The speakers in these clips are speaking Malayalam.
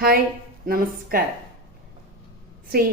ഹായ്, നമസ്കാരം. ശ്രീ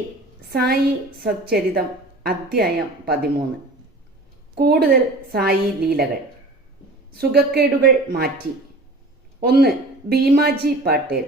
സായി സച്ചരിതം അധ്യായം 13. കൂടുതൽ സായി ലീലകൾ. സുഖക്കേടുകൾ മാറ്റി. 1. ഭീമാജി പട്ടേൽ.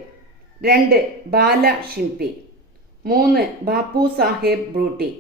2. ബാല ഷിംപി. 3. ബാപ്പു സാഹേബ് ബ്രൂട്ടി.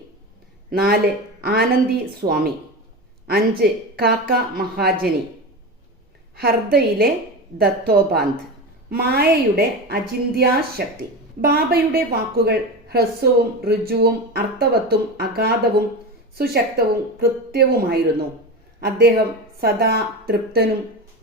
4. ആനന്ദി സ്വാമി. 5. കാക്ക മഹാജനി. ഹർദയിലെ ദത്തോപാന്ത്. മായയുടെ അചിന്ത്യാശക്തി. ബാബയുടെ വാക്കുകൾ ഹ്രസ്വവും ഋജുവും അർത്ഥവത്തും അഗാധവും സുശക്തവും കൃത്യവുമായിരുന്നു. അദ്ദേഹം സദാ തൃപ്തനും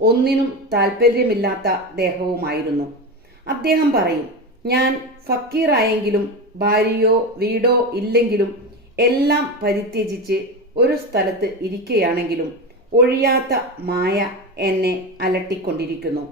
ഒന്നിനും താല്പര്യമില്ലാത്ത ദേഹവുമായിരുന്നു. അദ്ദേഹം പറയും, ഞാൻ ഫക്കീറായെങ്കിലും ഭാര്യയോ വീടോ ഇല്ലെങ്കിലും എല്ലാം പരിത്യജിച്ച് ഒരു സ്ഥലത്ത് ഇരിക്കുകയാണെങ്കിലും ഒഴിയാത്ത മായ എന്നെ അലട്ടിക്കൊണ്ടിരിക്കുന്നു.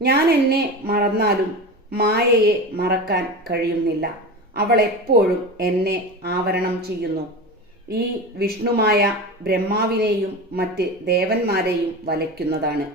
ഞാൻ എന്നെ മറന്നാലും മായയെ മറക്കാൻ കഴിയുന്നില്ല. അവൾ എപ്പോഴും എന്നെ ആവരണം ചെയ്യുന്നു. ഈ വിഷ്ണുമായ ബ്രഹ്മാവിനെയും മറ്റ് ദേവന്മാരെയും വലയ്ക്കുന്നതാണ്.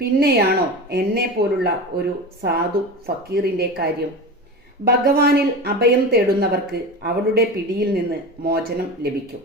പിന്നെയാണോ എന്നെ പോലുള്ള ഒരു സാധു ഫക്കീറിന്റെ കാര്യം? ഭഗവാനിൽ അഭയം തേടുന്നവർക്ക് അവളുടെ പിടിയിൽ നിന്ന് മോചനം ലഭിക്കും.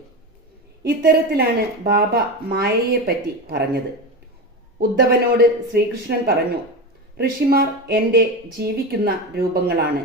ഇത്തരത്തിലാണ് ബാബ മായയെപ്പറ്റി പറഞ്ഞത്. ഉദ്ധവനോട് ശ്രീകൃഷ്ണൻ പറഞ്ഞു, ഋഷിമാർ എൻ്റെ ജീവിക്കുന്ന രൂപങ്ങളാണ്.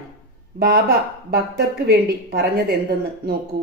ബാബ ഭക്തർക്ക് വേണ്ടി പറഞ്ഞതെന്തെന്ന് നോക്കൂ.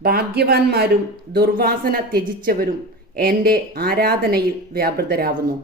ഭാഗ്യവാന്മാരും ദുർവാസന ത്യജിച്ചവരും എൻ്റെ ആരാധനയിൽ വ്യാപൃതരാവുന്നു.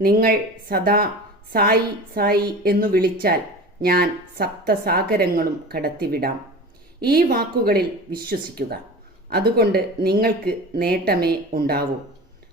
നിങ്ങൾ സദാ സായി സായി എന്നു വിളിച്ചാൽ ഞാൻ സപ്തസാഗരങ്ങളും കടത്തിവിടാം. ഈ വാക്കുകളിൽ വിശ്വസിക്കുക. അതുകൊണ്ട് നിങ്ങൾക്ക് നേട്ടമേ ഉണ്ടാവൂ.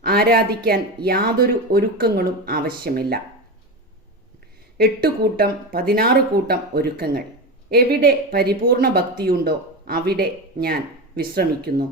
ആരാധിക്കാൻ യാതൊരു ഒരുക്കങ്ങളും ആവശ്യമില്ല. 8 കൂട്ടം 16 കൂട്ടം ഒരുക്കങ്ങൾ. എവിടെ പരിപൂർണ ഭക്തിയുണ്ടോ അവിടെ ഞാൻ വിശ്രമിക്കുന്നു.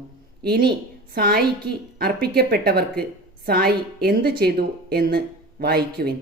ഇനി സായിക്ക് അർപ്പിക്കപ്പെട്ടവർക്ക് സായി എന്തു ചെയ്തു എന്ന് വായിക്കുവിൻ.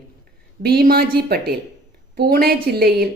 ഭീമാജി പട്ടേൽ. പൂണെ ജില്ലയിൽ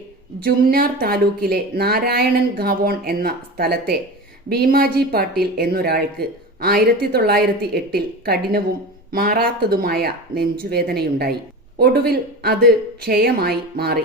ജുംനാർ താലൂക്കിലെ നാരായണൻ ഗാവോൺ എന്ന സ്ഥലത്തെ ഭീമാജി പാട്ടീൽ എന്നൊരാൾക്ക് 1908 കഠിനവും മാറാത്തതുമായ നെഞ്ചുവേദനയുണ്ടായി. ഒടുവിൽ അത് ക്ഷയമായി മാറി.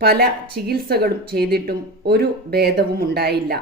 പല ചികിത്സകളും ചെയ്തിട്ടും ഒരു ഭേദവുമുണ്ടായില്ല.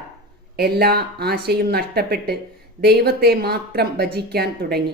എല്ലാ ആശയും നഷ്ടപ്പെട്ട് ദൈവത്തെ മാത്രം ഭജിക്കാൻ തുടങ്ങി.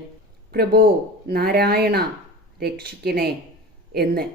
പ്രഭോ നാരായണ രക്ഷിക്കണേ എന്ന്.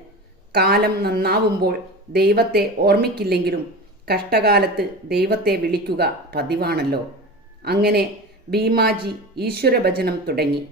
കാലം നന്നാവുമ്പോൾ ദൈവത്തെ ഓർമ്മിക്കില്ലെങ്കിലും കഷ്ടകാലത്ത് ദൈവത്തെ വിളിക്കുക പതിവാണല്ലോ. അങ്ങനെ ഭീമാജി ഈശ്വരഭജനം തുടങ്ങി.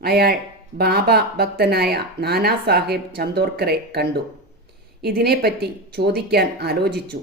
അയാൾ ബാബ ഭക്തനായ നാനാ സാഹേബ് ചന്ദോർക്കറെ കണ്ടു. ഇതിനെപ്പറ്റി ചോദിക്കാൻ ആലോചിച്ചു.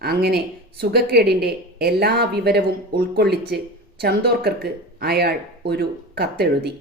അങ്ങനെ സുഖക്കേടിൻ്റെ എല്ലാ വിവരവും ഉൾക്കൊള്ളിച്ച് ചന്ദോർക്കർക്ക് അയാൾ ഒരു കത്തെഴുതി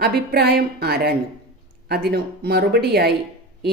അഭിപ്രായം ആരാഞ്ഞു. അതിനു മറുപടിയായി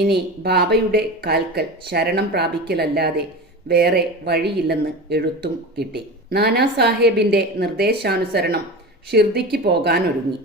ഇനി ബാബയുടെ കാൽക്കൽ ശരണം പ്രാപിക്കലല്ലാതെ വേറെ വഴിയില്ലെന്ന് എഴുത്തും കിട്ടി. നാനാ സാഹേബിന്റെ നിർദ്ദേശാനുസരണം ഷിർദിക്ക് പോകാനൊരുങ്ങി.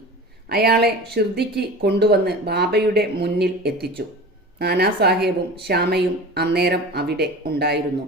അയാളെ ഷിർദിക്ക് കൊണ്ടുവന്ന് ബാബയുടെ മുന്നിൽ എത്തിച്ചു. നാനാ സാഹേബും ശ്യാമയും അന്നേരം അവിടെ ഉണ്ടായിരുന്നു.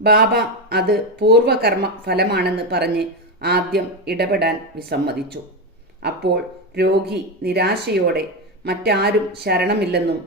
ബാബ അത് പൂർവകർമ്മ ഫലമാണെന്ന് പറഞ്ഞ് ആദ്യം ഇടപെടാൻ വിസമ്മതിച്ചു. അപ്പോൾ രോഗി നിരാശയോടെ മറ്റാരും ശരണമില്ലെന്നും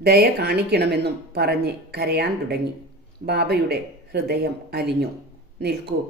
ദയ കാണിക്കണമെന്നും പറഞ്ഞ് കരയാൻ തുടങ്ങി. ബാബയുടെ ഹൃദയം അലിഞ്ഞു. നിൽക്കൂ,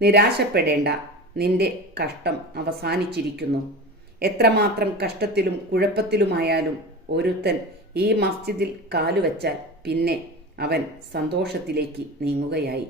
നിരാശപ്പെടേണ്ട, നിന്റെ കഷ്ടം അവസാനിച്ചിരിക്കുന്നു. എത്രമാത്രം കഷ്ടത്തിലും കുഴപ്പത്തിലുമായാലും ഒരുത്തൻ ഈ മസ്ജിദിൽ കാലുവച്ചാൽ പിന്നെ അവൻ സന്തോഷത്തിലേക്ക് നീങ്ങുകയായി.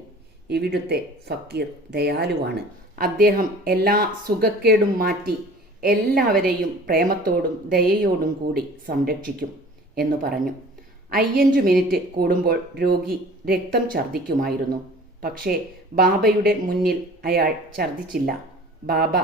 ഇവിടുത്തെ ഫക്കീർ ദയാലുവാണ്. അദ്ദേഹം എല്ലാ സുഖക്കേടും മാറ്റി എല്ലാവരെയും പ്രേമത്തോടും ദയയോടും കൂടി സംരക്ഷിക്കും എന്നു പറഞ്ഞു. 5 മിനിറ്റ് കൂടുമ്പോൾ രോഗി രക്തം ഛർദ്ദിക്കുമായിരുന്നു. പക്ഷേ ബാബയുടെ മുന്നിൽ അയാൾ ഛർദ്ദിച്ചില്ല. ബാബ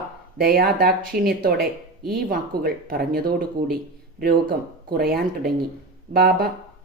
ദയാദാക്ഷിണ്യത്തോടെ ഈ വാക്കുകൾ പറഞ്ഞതോടുകൂടി രോഗം കുറയാൻ തുടങ്ങി. ബാബ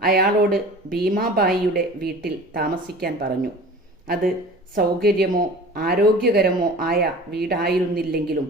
അയാളോട് ഭീമാബായിയുടെ വീട്ടിൽ താമസിക്കാൻ പറഞ്ഞു. അത് സൗകര്യമോ ആരോഗ്യകരമോ ആയ വീടായിരുന്നില്ലെങ്കിലും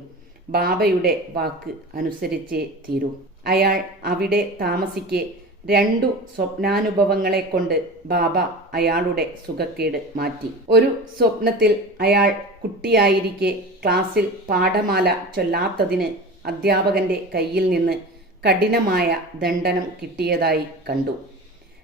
ബാബയുടെ വാക്ക് അനുസരിച്ചേ തീരൂ. അയാൾ അവിടെ താമസിക്കെ 2 സ്വപ്നാനുഭവങ്ങളെ കൊണ്ട് ബാബ അയാളുടെ സുഖക്കേട് മാറ്റി. ഒരു സ്വപ്നത്തിൽ അയാൾ കുട്ടിയായിരിക്കെ ക്ലാസ്സിൽ പാഠമാല ചൊല്ലാത്തതിന് അധ്യാപകന്റെ കയ്യിൽ നിന്ന് കഠിനമായ ദണ്ഡനം കിട്ടിയതായി കണ്ടു.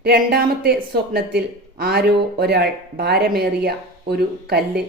രണ്ടാമത്തെ സ്വപ്നത്തിൽ ആരോ ഒരാൾ ഭാരമേറിയ ഒരു കല്ല്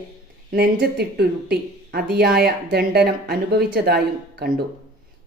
നെഞ്ചത്തിട്ടുരുട്ടി അതിയായ ദണ്ഡനം അനുഭവിച്ചതായും കണ്ടു.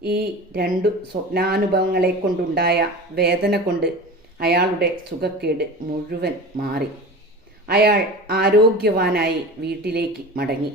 ഈ രണ്ടു സ്വപ്നാനുഭവങ്ങളെ കൊണ്ടുണ്ടായ വേദന കൊണ്ട് അയാളുടെ സുഖക്കേട് മുഴുവൻ മാറി. അയാൾ ആരോഗ്യവാനായി വീട്ടിലേക്ക് മടങ്ങി.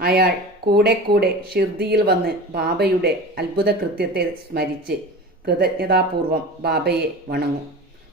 അയാൾ കൂടെ ഷിർദിയിൽ വന്ന് ബാബയുടെ അത്ഭുതകൃത്യത്തെ സ്മരിച്ച് കൃതജ്ഞതാപൂർവം ബാബയെ വണങ്ങും.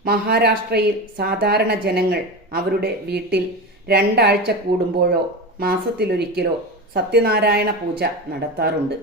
മഹാരാഷ്ട്രയിൽ സാധാരണ ജനങ്ങൾ അവരുടെ വീട്ടിൽ 2 ആഴ്ച കൂടുമ്പോഴോ മാസത്തിലൊരിക്കലോ സത്യനാരായണ പൂജ നടത്താറുണ്ട്.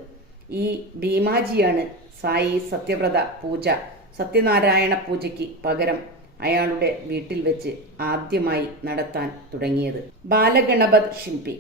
ഈ ഭീമാജിയാണ് സായി സത്യവ്രത പൂജ സത്യനാരായണ പൂജയ്ക്ക് പകരം അയാളുടെ വീട്ടിൽ വെച്ച് ആദ്യമായി നടത്താൻ തുടങ്ങിയത്. ബാലഗണപത് ഷിംപി.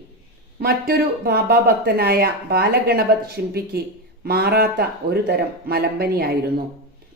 മറ്റൊരു ബാബാ ഭക്തനായ ബാലഗണപത് ഷിംപിക്ക് മാറാത്ത ഒരു തരം മലമ്പനിയായിരുന്നു.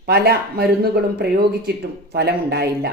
പല മരുന്നുകളും പ്രയോഗിച്ചിട്ടും ഫലമുണ്ടായില്ല.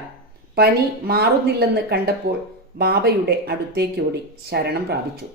പനി മാറുന്നില്ലെന്ന് കണ്ടപ്പോൾ ബാബയുടെ അടുത്തേക്കോടി ശരണം പ്രാപിച്ചു.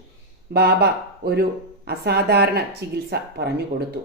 ബാബ ഒരു അസാധാരണ ചികിത്സ പറഞ്ഞുകൊടുത്തു.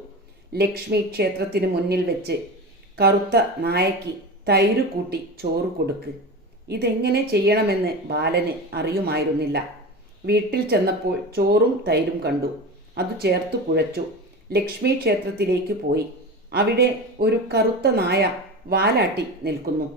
ലക്ഷ്മി ക്ഷേത്രത്തിന് മുന്നിൽ വെച്ച് കറുത്ത നായയ്ക്ക് തൈര് കൂട്ടി ചോറ് കൊടുക്ക്. ഇതെങ്ങനെ ചെയ്യണമെന്ന് ബാലന് അറിയുമായിരുന്നില്ല. വീട്ടിൽ ചെന്നപ്പോൾ ചോറും തൈരും കണ്ടു. അത് ചേർത്ത് കുഴച്ചു. ലക്ഷ്മി ക്ഷേത്രത്തിലേക്ക് പോയി. അവിടെ ഒരു കറുത്ത നായ വാലാട്ടി നിൽക്കുന്നു.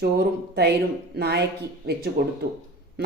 ചോറും തൈരും നായയ്ക്ക് വെച്ചു കൊടുത്തു.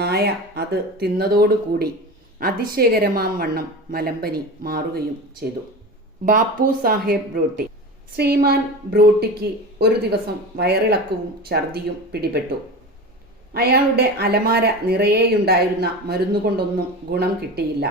നായ അത് തിന്നതോടുകൂടി അതിശയകരമാം വണ്ണം മലമ്പനി മാറുകയും ചെയ്തു. ബാപ്പു സാഹേബ് ബ്രൂട്ടി. ശ്രീമാൻ ബ്രൂട്ടിക്ക് ഒരു ദിവസം വയറിളക്കവും ഛർദിയും പിടിപെട്ടു. അയാളുടെ അലമാര നിറയെയുണ്ടായിരുന്ന മരുന്നുകൊണ്ടൊന്നും ഗുണം കിട്ടിയില്ല.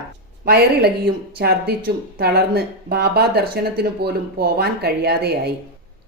വയറിളകിയും ഛർദിച്ചും തളർന്ന് ബാബാ ദർശനത്തിനു പോലും പോവാൻ കഴിയാതെയായി.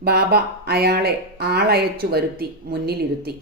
ബാബ അയാളെ ആളയച്ചു വരുത്തി മുന്നിലിരുത്തി.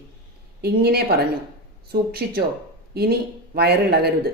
ഇങ്ങനെ പറഞ്ഞു, സൂക്ഷിച്ചോ, ഇനി വയറിളകരുത്.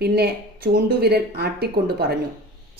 പിന്നെ ചൂണ്ടുവിരൽ ആട്ടിക്കൊണ്ട് പറഞ്ഞു,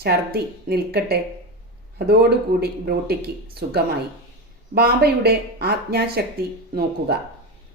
ഛർദി നിൽക്കട്ടെ. അതോടുകൂടി ബ്രൂട്ടിക്ക് സുഖമായി. ബാബയുടെ ആജ്ഞാശക്തി നോക്കുക.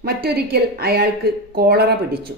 മറ്റൊരിക്കൽ അയാൾക്ക് കോളറ പിടിച്ചു.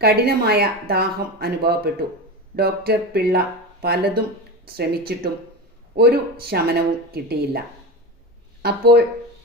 കഠിനമായ ദാഹം അനുഭവപ്പെട്ടു. ഡോക്ടർ പിള്ള പലതും ശ്രമിച്ചിട്ടും ഒരു ശമനവും കിട്ടിയില്ല. അപ്പോൾ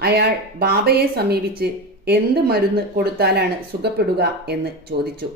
അയാൾ ബാബയെ സമീപിച്ച് എന്ത് മരുന്ന് കൊടുത്താലാണ് സുഖപ്പെടുക എന്ന് ചോദിച്ചു.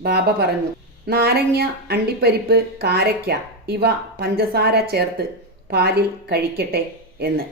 ബാബ പറഞ്ഞു, നാരങ്ങ, അണ്ടിപ്പരിപ്പ്, കാരയ്ക്ക ഇവ പഞ്ചസാര ചേർത്ത് പാലിൽ കഴിക്കട്ടെ എന്ന്.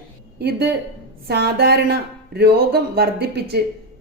ഇത് സാധാരണ രോഗം വർദ്ധിപ്പിച്ച്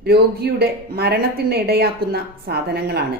രോഗിയുടെ മരണത്തിന് ഇടയാക്കുന്ന സാധനങ്ങളാണ്.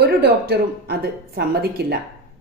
ഒരു ഡോക്ടറും അത് സമ്മതിക്കില്ല.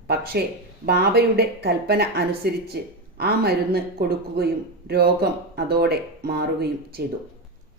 പക്ഷേ ബാബയുടെ കൽപ്പന അനുസരിച്ച് ആ മരുന്ന് കൊടുക്കുകയും രോഗം അതോടെ മാറുകയും ചെയ്തു.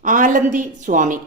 ആലന്തി സ്വാമി.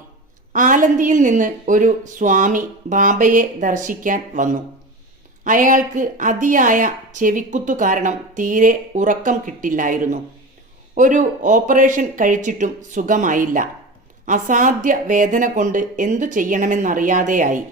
ആലന്തിയിൽ നിന്ന് ഒരു സ്വാമി ബാബയെ ദർശിക്കാൻ വന്നു. അയാൾക്ക് അതിയായ ചെവിക്കുത്തു കാരണം തീരെ ഉറക്കം കിട്ടില്ലായിരുന്നു. ഒരു ഓപ്പറേഷൻ കഴിച്ചിട്ടും സുഖമായില്ല. അസാധ്യ വേദന കൊണ്ട് എന്തു ചെയ്യണമെന്നറിയാതെയായി.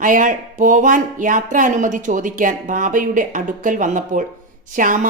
അയാൾ പോവാൻ യാത്രാനുമതി ചോദിക്കാൻ ബാബയുടെ അടുക്കൽ വന്നപ്പോൾ ശ്യാമ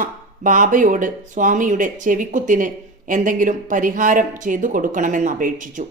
ബാബയോട് സ്വാമിയുടെ ചെവിക്കുത്തിന് എന്തെങ്കിലും പരിഹാരം ചെയ്തു കൊടുക്കണമെന്ന് അപേക്ഷിച്ചു.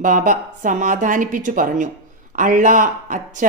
ബാബ സമാധാനിപ്പിച്ചു പറഞ്ഞു, അള്ളാ അച്ഛ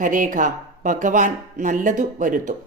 ഖരേഖ, ഭഗവാൻ നല്ലതു വരുത്തും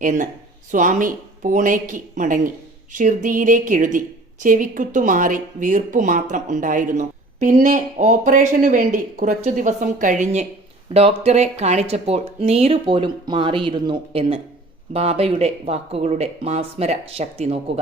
എന്ന്. സ്വാമി പൂണേക്ക് മടങ്ങി. ഷിർദിയിലേക്കെഴുതി. ചെവിക്കുത്തു മാറി വീർപ്പു മാത്രം ഉണ്ടായിരുന്നു. പിന്നെ ഓപ്പറേഷനു വേണ്ടി കുറച്ചു ദിവസം കഴിഞ്ഞ് ഡോക്ടറെ കാണിച്ചപ്പോൾ നീരു പോലും മാറിയിരുന്നു എന്ന്. ബാബയുടെ വാക്കുകളുടെ മാസ്മര ശക്തി നോക്കുക.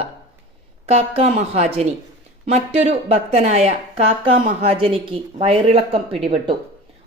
കാക്ക മഹാജനി. മറ്റൊരു ഭക്തനായ കാക്ക മഹാജനിക്ക് വയറിളക്കം പിടിപെട്ടു.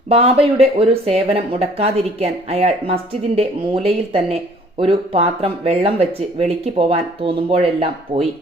ബാബയുടെ ഒരു സേവനം മുടക്കാതിരിക്കാൻ അയാൾ മസ്ജിദിന്റെ മൂലയിൽ തന്നെ ഒരു പാത്രം വെള്ളം വെച്ച് വെളിക്ക് പോവാൻ തോന്നുമ്പോഴെല്ലാം പോയി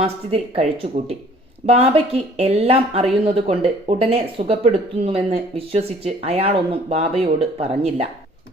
മസ്ജിദിൽ കഴിച്ചുകൂട്ടി. ബാബയ്ക്ക് എല്ലാം അറിയുന്നതുകൊണ്ട് ഉടനെ സുഖപ്പെടുത്തുന്നുവെന്ന് വിശ്വസിച്ച് അയാളൊന്നും ബാബയോട് പറഞ്ഞില്ല.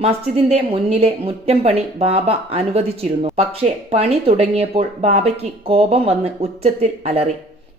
മസ്ജിദിന്റെ മുന്നിലെ മുറ്റം പണി ബാബ അനുവദിച്ചിരുന്നു. പക്ഷേ പണി തുടങ്ങിയപ്പോൾ ബാബയ്ക്ക് കോപം വന്ന് ഉച്ചത്തിൽ അലറി.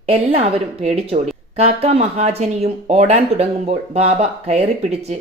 എല്ലാവരും പേടിച്ചോടി. കാക്ക മഹാജനിയും ഓടാൻ തുടങ്ങുമ്പോൾ ബാബ കയറിപ്പിടിച്ച്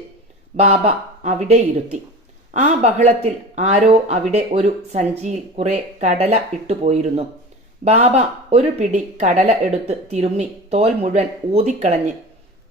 ബാബ അവിടെ ഇരുത്തി. ആ ബഹളത്തിൽ ആരോ അവിടെ ഒരു സഞ്ചിയിൽ കുറെ കടല ഇട്ടുപോയിരുന്നു. ബാബ ഒരു പിടി കടല എടുത്ത് തിരുമ്മി തോൽ മുഴുവൻ ഊതിക്കളഞ്ഞ്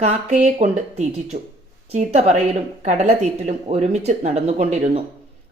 കാക്കയെ കൊണ്ട് തീറ്റിച്ചു. ചീത്ത പറയലും കടല തീറ്റലും ഒരുമിച്ച് നടന്നുകൊണ്ടിരുന്നു.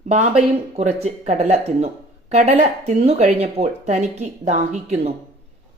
ബാബയും കുറച്ച് കടല തിന്നു. കടല തിന്നു കഴിഞ്ഞപ്പോൾ തനിക്ക് ദാഹിക്കുന്നു.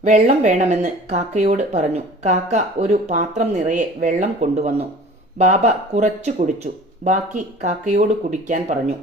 വെള്ളം വേണമെന്ന് കാക്കയോട് പറഞ്ഞു. കാക്ക ഒരു പാത്രം നിറയെ വെള്ളം കൊണ്ടുവന്നു. ബാബ കുറച്ചു കുടിച്ചു. ബാക്കി കാക്കയോട് കുടിക്കാൻ പറഞ്ഞു.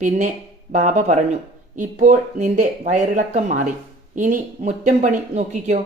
പിന്നെ ബാബ പറഞ്ഞു, ഇപ്പോൾ നിന്റെ വയറിളക്കം മാറി. ഇനി മുറ്റം പണി നോക്കിക്കോ.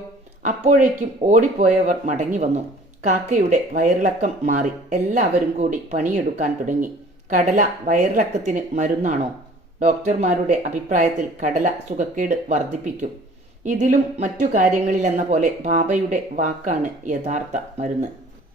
അപ്പോഴേക്കും ഓടിപ്പോയവർ മടങ്ങി വന്നു. കാക്കയുടെ വയറിളക്കം മാറി. എല്ലാവരും കൂടി പണിയെടുക്കാൻ തുടങ്ങി. കടല വയറിളക്കത്തിന് മരുന്നാണോ? ഡോക്ടർമാരുടെ അഭിപ്രായത്തിൽ കടല സുഖക്കേട് വർദ്ധിപ്പിക്കും. ഇതിലും മറ്റു കാര്യങ്ങളിലെന്ന പോലെ ബാബയുടെ വാക്കാണ് യഥാർത്ഥ മരുന്ന്.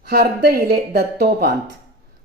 ഹർദയിലെ ദത്തോപാന്ത്.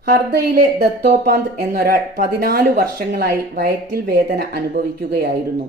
ഹർദയിലെ ദത്തോപാന്ത് എന്നൊരാൾ 14 വർഷങ്ങളായി വയറ്റിൽ വേദന അനുഭവിക്കുകയായിരുന്നു.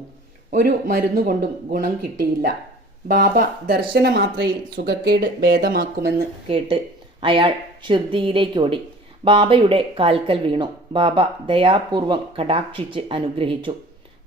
ഒരു മരുന്നുകൊണ്ടും ഗുണം കിട്ടിയില്ല. ബാബ ദർശനമാത്രയിൽ സുഖക്കേട് ഭേദമാക്കുമെന്ന് കേട്ട് അയാൾ ഷിർദിയിലേക്കോടി. ബാബയുടെ കാൽക്കൽ വീണു. ബാബ ദയാപൂർവം കടാക്ഷിച്ച് അനുഗ്രഹിച്ചു.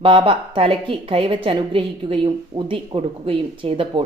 ബാബ തലയ്ക്ക് കൈവച്ച് അനുഗ്രഹിക്കുകയും ഉതി കൊടുക്കുകയും ചെയ്തപ്പോൾ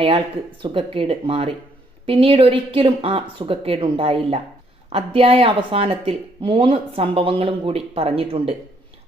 അയാൾക്ക് സുഖക്കേട് മാറി. പിന്നീട് ഒരിക്കലും ആ സുഖക്കേടുണ്ടായില്ല. അധ്യായ അവസാനത്തിൽ 3 സംഭവങ്ങളും കൂടി പറഞ്ഞിട്ടുണ്ട്.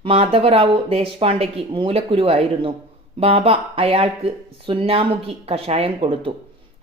മാധവറാവു ദേശ്പാണ്ഡെക്ക് മൂലക്കുരുവായിരുന്നു. ബാബ അയാൾക്ക് സുന്നാമുഖി കഷായം കൊടുത്തു.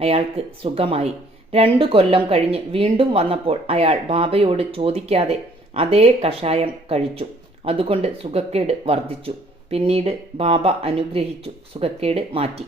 അയാൾക്ക് സുഖമായി. 2 കൊല്ലം കഴിഞ്ഞ് വീണ്ടും വന്നപ്പോൾ അയാൾ ബാബയോട് ചോദിക്കാതെ അതേ കഷായം കഴിച്ചു. അതുകൊണ്ട് സുഖക്കേട് വർദ്ധിച്ചു. പിന്നീട് ബാബ അനുഗ്രഹിച്ചു. സുഖക്കേട് മാറ്റി.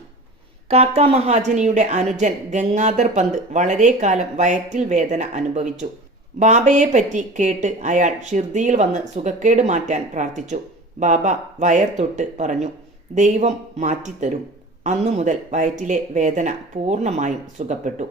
കാക്ക മഹാജനിയുടെ അനുജൻ ഗംഗാധർ പന്ത് വളരെ കാലം വയറ്റിൽ വേദന അനുഭവിച്ചു. ബാബയെപ്പറ്റി കേട്ട് അയാൾ ഷിർദിയിൽ വന്ന് സുഖക്കേട് മാറ്റാൻ പ്രാർത്ഥിച്ചു. ബാബ വയർ തൊട്ട് പറഞ്ഞു, ദൈവം മാറ്റിത്തരും. അന്നു മുതൽ വയറ്റിലെ വേദന പൂർണ്ണമായും സുഖപ്പെട്ടു.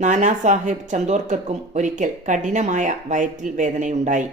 നാനാസാഹേബ് ചന്ദോർക്കർക്കും ഒരിക്കൽ കഠിനമായ വയറ്റിൽ വേദനയുണ്ടായി.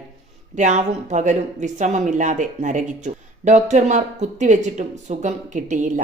രാവും പകലും വിശ്രമമില്ലാതെ നരകിച്ചു. ഡോക്ടർമാർ കുത്തിവെച്ചിട്ടും സുഖം കിട്ടിയില്ല.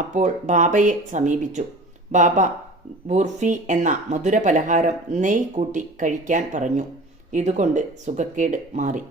അപ്പോൾ ബാബയെ സമീപിച്ചു. ബാബ ബുർഫി എന്ന മധുര പലഹാരം നെയ് കൂട്ടി കഴിക്കാൻ പറഞ്ഞു. ഇതുകൊണ്ട് സുഖക്കേട് മാറി.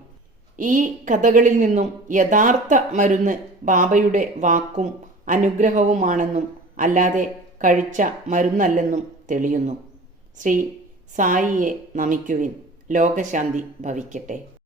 ഈ കഥകളിൽ നിന്നും യഥാർത്ഥ മരുന്ന് ബാബയുടെ വാക്കും അനുഗ്രഹവുമാണെന്നും അല്ലാതെ കഴിച്ച മരുന്നല്ലെന്നും തെളിയുന്നു. ശ്രീ സായിയെ നമിക്കുവിൻ. ലോകശാന്തി ഭവിക്കട്ടെ.